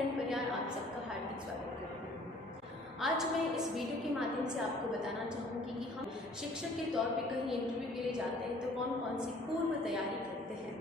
किरण परियार आप सबका हार्दिक स्वागत करती हूँ। आज मैं इस वीडियो के माध्यम से आपको बताना चाहूँगी कि हम शिक्षक के तौर पे कहीं इंटरव्यू के लिए जाते हैं तो कौन कौन सी पूर्व तैयारी करते हैं,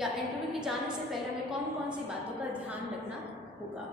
या इंटरव्यू के जाने से पहले हमें कौन कौन सी बातों का ध्यान रखना होगा।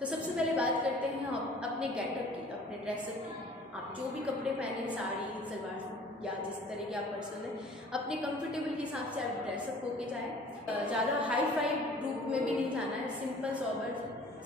तो सबसे पहले बात करते हैं हम अपने गेटअप की, अपने ड्रेसअप की। आप जो भी कपड़े पहने, साड़ी, सलवार सूट या जिस तरह के आप पर्सन हैं, अपने कंफर्टेबल के हिसाब से आप ड्रेसअप होके जाएँ। ज़्यादा हाई फाई ग्रुप में भी नहीं जाना है, सिंपल सोबर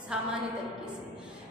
सामान्य तरीके से।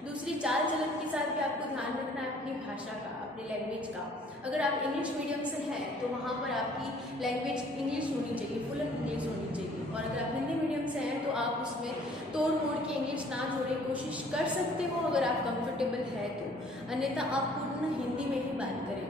दूसरी, चाल चलन के साथ भी आपको ध्यान रखना है अपनी भाषा का, अपनी लैंग्वेज का। अगर आप इंग्लिश मीडियम से हैं तो वहाँ पर आपकी लैंग्वेज इंग्लिश होनी चाहिए, फुल इंग्लिश होनी चाहिए। और अगर आप हिंदी मीडियम से हैं तो आप उसमें तोड़ मोड़ के इंग्लिश ना जोड़े, कोशिश कर सकते हो अगर आप कंफर्टेबल है तो, अन्यथा आप पूर्ण हिंदी में ही बात करें।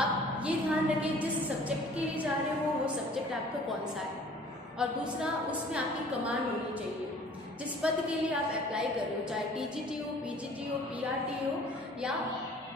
आप ये ध्यान रखें जिस सब्जेक्ट के लिए जा रहे हो वो सब्जेक्ट आपका कौन सा है, और दूसरा उसमें आपकी कमांड होनी चाहिए। जिस पद के लिए आप अप्लाई कर रहे हो, चाहे टीजीटी हो, पीजीटी हो, पीआरटी हो, या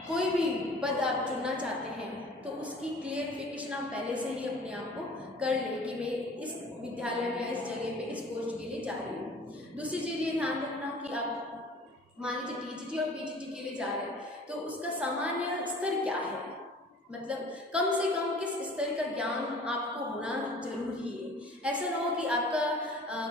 कोई भी पद आप चुनना चाहते हैं, तो उसकी क्लियरिफिकेशन आप पहले से ही अपने आप को कर लें कि मैं इस विद्यालय में, इस जगह पे, इस पोस्ट के लिए जा रही हूँ। दूसरी चीज़ ये ध्यान रखना कि आप मान लीजिए टीजीटी और पीजीटी के लिए जा रहे हैं तो उसका सामान्य स्तर क्या है, मतलब कम से कम किस स्तर का ज्ञान आपको होना जरूरी है। ऐसा ना हो कि आपका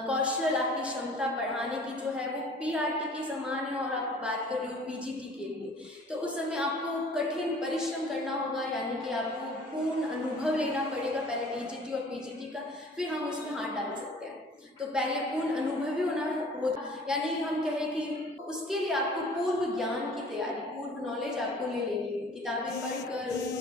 कौशल, आपकी क्षमता बढ़ाने की जो है वो पीआरटी के समान है और आप बात कर रहे हो पीजीटी के लिए, तो उस समय आपको कठिन परिश्रम करना होगा, यानी कि आपको पूर्ण अनुभव लेना पड़ेगा पहले टीजीटी और पीजीटी का, फिर हम उसमें हाथ डाल सकते हैं। तो पहले पूर्ण अनुभव भी होना होगा, यानी हम कहें कि उसके लिए आपको पूर्व ज्ञान की तैयारी, पूर्व नॉलेज आपको ले लेनी है। किताबें पढ़कर, उसको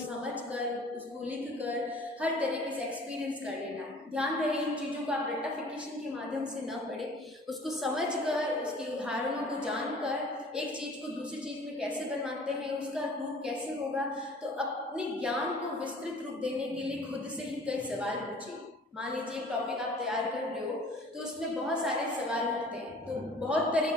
समझकर, उसको लिखकर, हर तरीके से एक्सपीरियंस कर लेना है। ध्यान रहे इन चीज़ों को आप रट्टाफिकेशन के माध्यम से न पढ़ें, उसको समझकर, उसके उदाहरणों को जानकर, एक चीज़ को दूसरी चीज़ में कैसे बनाते हैं, उसका रूप कैसे होगा। तो अपने ज्ञान को विस्तृत रूप देने के लिए खुद से ही कई सवाल पूछिए। मान लीजिए एक टॉपिक आप तैयार कर रहे हो तो उसमें बहुत सारे सवाल उठते हैं, तो बहुत तरह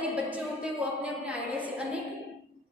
के बच्चे होते हैं, वो अपने अपने आइडिया से अनेक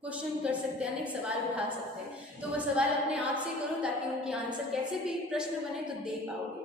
क्वेश्चन कर सकते हैं, अनेक सवाल उठा सकते हैं। तो वो सवाल अपने आप से करो ताकि उनके आंसर कैसे भी प्रश्न बने तो दे पाओगे।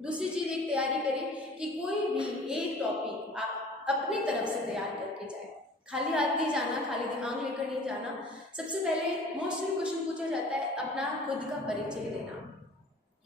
दूसरी चीज़, एक तैयारी करें कि कोई भी एक टॉपिक आप अपनी तरफ से तैयार करके जाए, खाली हाथ नहीं जाना, खाली दिमाग लेकर नहीं जाना। सबसे पहले मोस्टली क्वेश्चन पूछा जाता है अपना खुद का परिचय देना,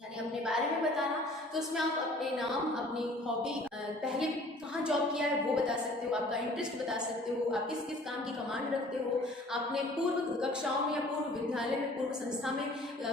यानी अपने बारे में बताना। तो उसमें आप अपने नाम, अपनी हॉबी, पहले कहाँ जॉब किया है वो बता सकते हो, आपका इंटरेस्ट बता सकते हो, आप किस किस काम की कमांड रखते हो, आपने पूर्व कक्षाओं में या पूर्व विद्यालय में, पूर्व संस्था में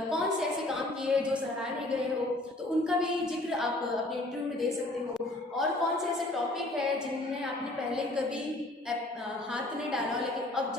कौन से ऐसे काम किए हैं जो सराहने गए हो, तो उनका भी जिक्र आप अपने इंटरव्यू में दे सकते हो। और कौन से ऐसे टॉपिक है जिनमें आपने पहले कभी हाथ नहीं डाला लेकिन अब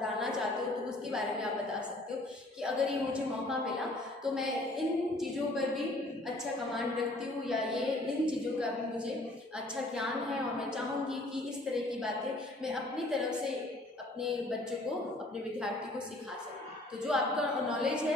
डालना चाहते हो, तो उसके बारे में आप बता सकते हो कि अगर ये मुझे मौका मिला तो मैं इन चीज़ों पर भी अच्छा कमांड रखती हूँ, या ये इन चीज़ों का भी मुझे अच्छा ज्ञान है और मैं चाहूँगी कि इस तरह की बातें मैं अपनी तरफ से अपने बच्चों को, अपने विद्यार्थी को सिखा सकूँ। तो जो आपका नॉलेज है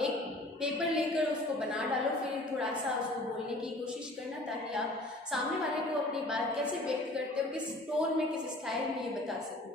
एक पेपर लेकर उसको बना डालो, फिर थोड़ा सा उसको बोलने की कोशिश करना ताकि आप सामने वाले को अपनी बात कैसे व्यक्त करते हो, किस टोन में, किस स्टाइल में, ये बता सको।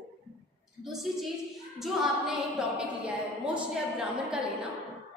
दूसरी चीज़, जो आपने एक टॉपिक लिया है, मोस्टली आप ग्रामर का लेना।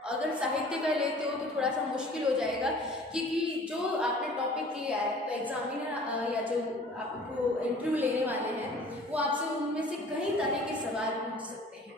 अगर साहित्य का लेते हो तो थोड़ा सा मुश्किल हो जाएगा, क्योंकि जो आपने टॉपिक लिया है तो एग्जामिनर या जो आपको इंटरव्यू लेने वाले हैं वो आपसे उनमें से कई तरह के सवाल पूछ सकते हैं,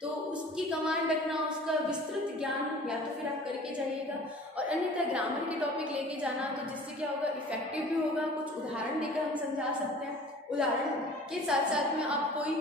तो उसकी कमांड रखना, उसका विस्तृत ज्ञान या तो फिर आप करके जाइएगा। और अन्यथा ग्रामर के टॉपिक लेके जाना, तो जिससे क्या होगा, इफेक्टिव भी होगा। कुछ उदाहरण देकर हम समझा सकते हैं, उदाहरण के साथ साथ में आप कोई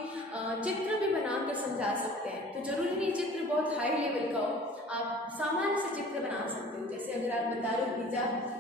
चित्र भी बनाकर समझा सकते हैं। तो जरूरी नहीं चित्र बहुत हाई लेवल का हो, आप सामान्य से चित्र बना सकते हो। जैसे अगर आप बता रहे हो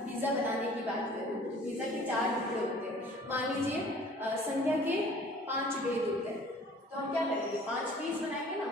पिज़्ज़ा बनाने की बात करें तो पिज़्ज़ा के 4 टुकड़े होते हैं। मान लीजिए संख्या के 5 भेद होते हैं, तो हम क्या करेंगे, 5 पीस बनाएंगे ना,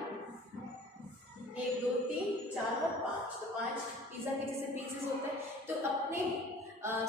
1 2 3 4 और 5, तो 5 पिज़्ज़ा के जैसे पीसेस होते हैं। तो अपने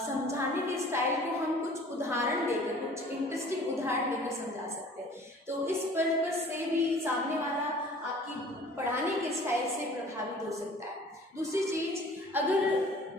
समझाने के स्टाइल को हम कुछ उदाहरण देकर, कुछ इंटरेस्टिंग उदाहरण देकर समझा सकते हैं। तो इस पर्पस से भी सामने वाला आपकी पढ़ाने के स्टाइल से प्रभावित हो सकता है। दूसरी चीज़, अगर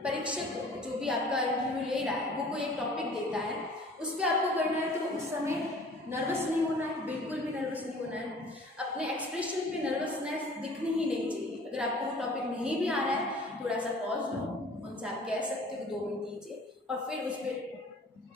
परीक्षक जो भी आपका इंटरव्यू ले रहा है वो कोई एक टॉपिक देता है, उस पर आपको करना है, तो उस समय नर्वस नहीं होना है, बिल्कुल भी नर्वस नहीं होना है। अपने एक्सप्रेशन पे नर्वसनेस दिखनी ही नहीं चाहिए। अगर आपको वो टॉपिक नहीं भी आ रहा है, थोड़ा सा पॉज लो, उनसे आप कह सकते हो 2 मिनट दीजिए, और फिर उस पर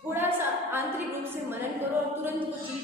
थोड़ा सा आंतरिक रूप से मनन करो और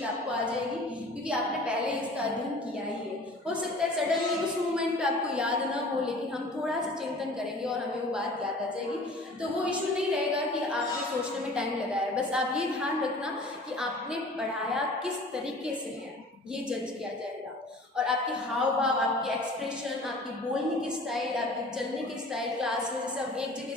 आपको आ जाएगी, क्योंकि आपने पहले इसका अध्ययन किया ही है। हो सकता है सडनली उस मोमेंट पे आपको याद ना हो, लेकिन हम थोड़ा सा चिंतन करेंगे और हमें वो बात याद आ जाएगी। तो वो इशू नहीं रहेगा कि आपने सोचने में टाइम लगाया। बस आप ये ध्यान रखना कि आपने पढ़ाया किस तरीके से है, ये जज किया जाएगा। और आपके हाव भाव, आपके एक्सप्रेशन, आपकी बोलने की स्टाइल, आपकी चलने की स्टाइल क्लास में, जैसे हम एक जगह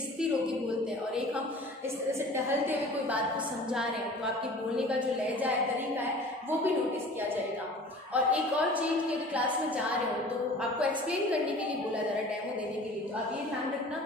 स्थिर होकर बोलते हैं और एक हम इस तरह से टहलते हुए कोई बात को समझा रहे हैं, तो आपकी बोलने का जो लहजा है, तरीका है, वो भी नोटिस किया जाएगा। और एक और चीज़ कि अगर क्लास में जा रहे हो तो आपको एक्सप्लेन करने के लिए बोला जा रहा है, डेमो देने के लिए, तो आप ये ध्यान रखना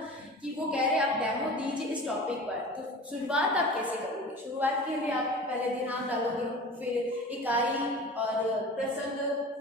कि वो कह रहे हैं आप डेमो दीजिए इस टॉपिक पर। तो शुरुआत आप कैसे करोगे? शुरुआत के लिए आप पहले दिनांक डालोगे, फिर इकाई और प्रसंग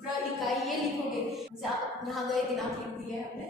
इकाई ये लिखोगे। आप यहाँ गए, दिनांक लिख दिया है हमने,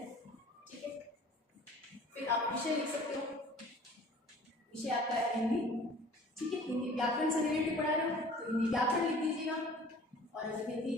ठीक है। फिर आप विषय लिख सकते हो, विषय आपका है हिंदी, ठीक है। हिंदी व्याकरण से रिलेटेड पढ़ा रहे हो तो हिंदी व्याकरण लिख दीजिएगा। और अगर हिंदी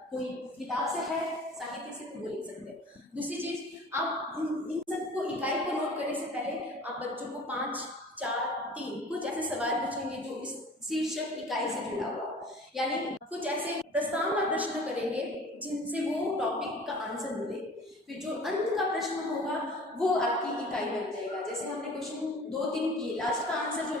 कोई किताब से है, साहित्य से, तो वो लिख सकते हो। दूसरी चीज, आप इन सबको इकाई को नोट करने से पहले आप बच्चों को 5, 4, 3 कुछ ऐसे सवाल पूछेंगे जो इस शीर्षक इकाई से जुड़ा हुआ, यानी कुछ ऐसे प्रस्तावना प्रश्न करेंगे जिनसे वो टॉपिक का आंसर मिले। फिर जो अंत का प्रश्न होगा वो आपकी इकाई बन जाएगा। जैसे हमने क्वेश्चन 2-3 किए, लास्ट का आंसर जो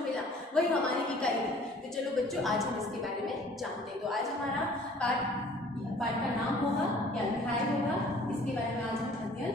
मिला वही हमारी इकाई है। तो चलो बच्चों, आज हम इसके बारे में जानते हैं। तो आज हमारा पाठ का नाम होगा या अध्याय होगा, इसके बारे में आज हम अध्ययन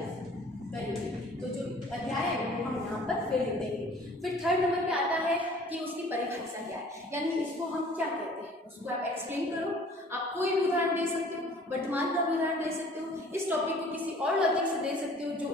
करेंगे। तो जो अध्याय है वो हम यहाँ पर फिर लिख देंगे। फिर थर्ड नंबर पे आता है कि उसकी परिभाषा क्या है, यानी इसको हम क्या कहते हैं, उसको आप एक्सप्लेन करो। आप कोई भी उदाहरण दे सकते हो, वर्तमान का भी उदाहरण दे सकते हो, इस टॉपिक को किसी और लॉजिक से दे सकते हो जो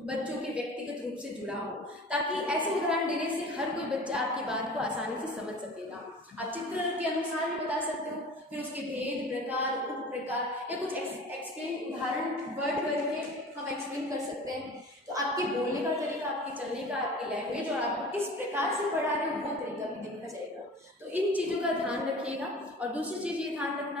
बच्चों के व्यक्तिगत रूप से जुड़ा हो, ताकि ऐसे उदाहरण देने से हर कोई बच्चा आपकी बात को आसानी से समझ सकेगा। आप चित्र के अनुसार भी बता सकते हो, फिर उसके भेद, प्रकार, उप प्रकार या कुछ एक्सप्लेन उदाहरण वर्ड करके हम एक्सप्लेन कर सकते हैं। तो आपके बोलने का तरीका, आपके चलने का, आपकी लैंग्वेज और आप किस प्रकार से पढ़ा रहे हो वो तरीका भी देखा जाएगा। तो इन चीज़ों का ध्यान रखिएगा। और दूसरी चीज़ ये ध्यान रखना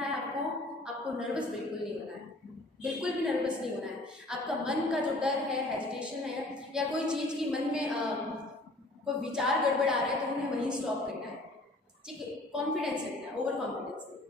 है आपको नर्वस बिल्कुल नहीं होना है, बिल्कुल भी नर्वस नहीं होना है। आपका मन का जो डर है, हेजिटेशन है, या कोई चीज़ की मन में कोई विचार गड़बड़ आ रहा है तो उन्हें वहीं स्टॉप करना है, ठीक है। कॉन्फिडेंस रखना है, ओवर कॉन्फिडेंस नहीं।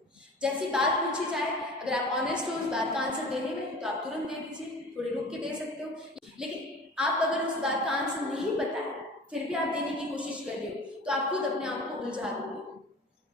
जैसी बात पूछी जाए, अगर आप ऑनेस्ट हो उस बात का आंसर देने में तो आप तुरंत दे दीजिए, थोड़े रुक के दे सकते हो। लेकिन आप अगर उस बात का आंसर नहीं पता है फिर भी आप देने की कोशिश कर रहे हो तो आप खुद अपने आप को उलझा दोगे।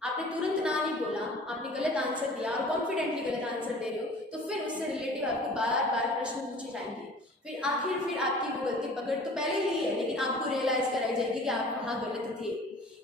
आपने तुरंत ना नहीं बोला, आपने गलत आंसर दिया और कॉन्फिडेंटली गलत आंसर दे रहे हो, तो फिर उससे रिलेटिव आपको बार बार प्रश्न पूछे जाएंगे। फिर आपकी वो गलती पकड़ तो पहले ली है, लेकिन आपको रियलाइज कराई जाएगी कि आप वहाँ गलत थे।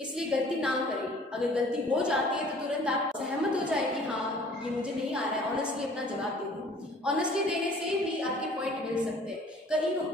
इसलिए गलती ना करें। अगर गलती हो जाती है तो तुरंत आप सहमत हो जाए कि हाँ ये मुझे नहीं आ रहा है, ऑनेस्टली अपना जवाब दे दें। ऑनेस्टली देने से भी आपके पॉइंट मिल सकते हैं।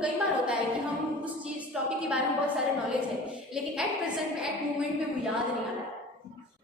कई बार होता है कि हम उस चीज़ टॉपिक के बारे में बहुत सारे नॉलेज है, लेकिन एट प्रेजेंट में, एट मोमेंट में वो याद नहीं आ रहा है,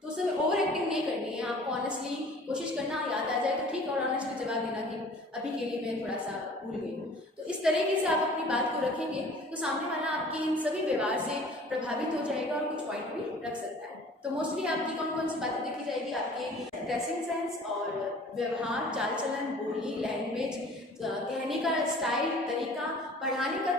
तो उस समय ओवर एक्टिंग नहीं करनी है। आपको ऑनेस्टली कोशिश करना, याद आ जाए तो ठीक, और ऑनेस्टली जवाब देना कि अभी के लिए मैं थोड़ा सा भूल गई हूँ। तो इस तरीके से आप अपनी बात को रखेंगे तो सामने वाला आपके इन सभी व्यवहार से प्रभावित हो जाएगा और कुछ पॉइंट भी रख सकता है। तो मोस्टली आपकी कौन कौन सी बातें देखी जाएगी? आपके ड्रेसिंग सेंस और व्यवहार, चाल चलन, बोली, लैंग्वेज, कहने का स्टाइल, तरीका, पढ़ाने का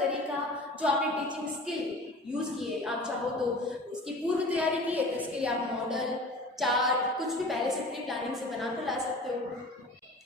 तरीका, जो आपने टीचिंग स्किल यूज़ किए, आप चाहो तो इसकी पूर्व तैयारी की है तो इसके लिए आप मॉडल, चार्ट, कुछ भी पहले से प्री प्लानिंग से बनाकर ला सकते हो।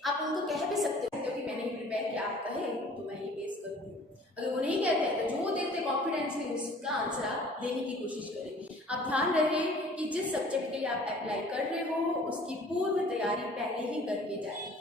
आप उनको कह भी सकते हो कि मैंने ये प्रिपेयर किया, आप कहे तो मैं ये बेस करूँगी। अगर वो नहीं कहते हैं तो जो देते कॉन्फिडेंसली उसका आंसर आप देने की कोशिश करें। आप ध्यान रहे कि जिस सब्जेक्ट के लिए आप अप्लाई कर रहे हो उसकी पूर्व तैयारी पहले ही करके जाए।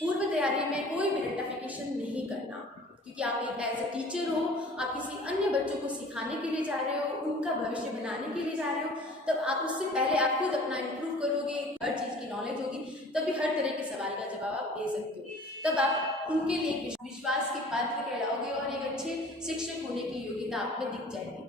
पूर्व तैयारी में कोई भी नोटिफिकेशन नहीं करना, क्योंकि आप एक एज ए टीचर हो, आप किसी अन्य बच्चों को सिखाने के लिए जा रहे हो, उनका भविष्य बनाने के लिए जा रहे हो, तब आप उससे पहले आप खुद अपना इम्प्रूव करोगे, हर चीज़ की नॉलेज होगी, तभी हर तरह के सवाल का जवाब आप दे सकते हो। तब आप उनके लिए विश्वास के पात्र कहलाओगे और एक अच्छे शिक्षक होने की योग्यता आप में दिख जाएगी।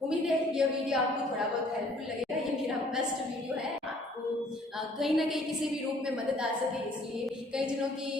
उम्मीद है यह वीडियो आपको थोड़ा बहुत हेल्पफुल लगेगा। ये मेरा बेस्ट वीडियो है, आपको कहीं ना कहीं किसी भी रूप में मदद आ सके, इसलिए कई जनों की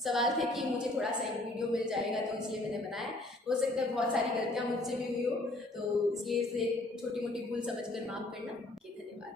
सवाल थे कि मुझे थोड़ा सा एक वीडियो मिल जाएगा, तो इसलिए मैंने बनाया। हो सकता है बहुत सारी गलतियाँ मुझसे भी हुई हो, तो इसलिए इसे छोटी मोटी भूल समझकर माफ़ करना। धन्यवाद।